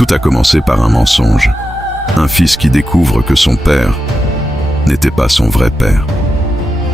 Tout a commencé par un mensonge. Un fils qui découvre que son père n'était pas son vrai père.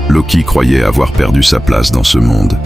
Loki croyait avoir perdu sa place dans ce monde.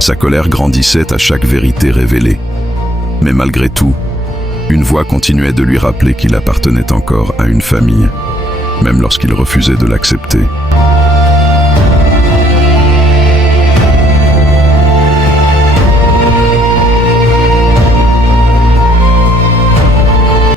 Sa colère grandissait à chaque vérité révélée. Mais malgré tout, une voix continuait de lui rappeler qu'il appartenait encore à une famille, même lorsqu'il refusait de l'accepter.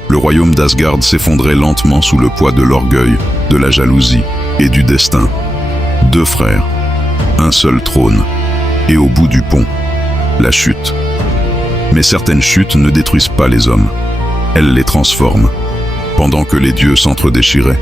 Le royaume d'Asgard s'effondrait lentement sous le poids de l'orgueil, de la jalousie et du destin. 2 frères, un seul trône, et au bout du pont, la chute. Mais certaines chutes ne détruisent pas les hommes, elles les transforment. Pendant que les dieux s'entre-déchiraient,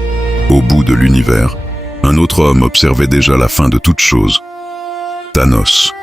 au bout de l'univers, un autre homme observait déjà la fin de toute chose. Thanos.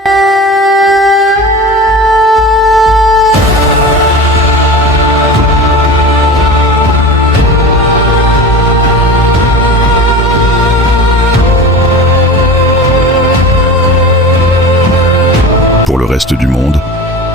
Pour le reste du monde,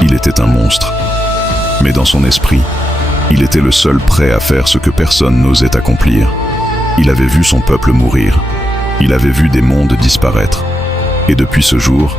il était un monstre. Mais dans son esprit, il était le seul prêt à faire ce que personne n'osait accomplir. Il avait vu son peuple mourir. Il avait vu des mondes disparaître. Et depuis ce jour,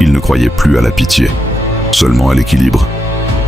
il ne croyait plus à la pitié, seulement à l'équilibre.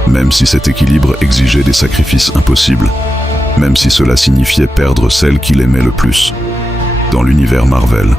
Même si cet équilibre exigeait des sacrifices impossibles, même si cela signifiait perdre celle qu'il aimait le plus. Dans l'univers Marvel,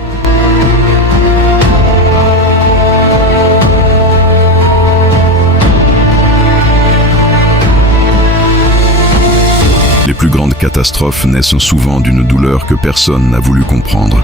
les plus grandes catastrophes naissent souvent d'une douleur que personne n'a voulu comprendre.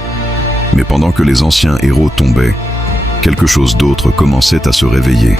Mais pendant que les anciens héros tombaient, quelque chose d'autre commençait à se réveiller.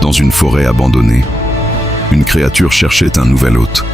Dans une forêt abandonnée, une créature cherchait un nouvel hôte.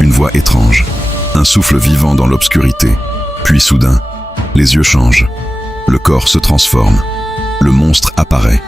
Une voix étrange, un souffle vivant dans l'obscurité. Puis soudain, les yeux changent. Le corps se transforme. Le monstre apparaît.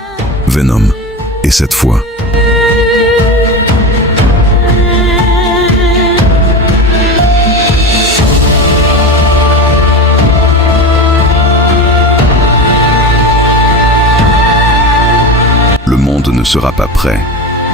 Venom. Et cette fois, le monde ne sera pas prêt,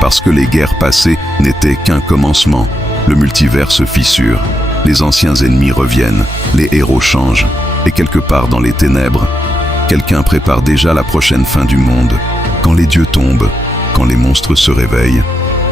parce que les guerres passées n'étaient qu'un commencement. Le multivers se fissure, les anciens ennemis reviennent, les héros changent, et quelque part dans les ténèbres, quelqu'un prépare déjà la prochaine fin du monde. Quand les dieux tombent, quand les monstres se réveillent,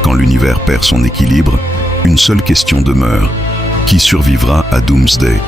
quand l'univers perd son équilibre, une seule question demeure: qui survivra à Doomsday ?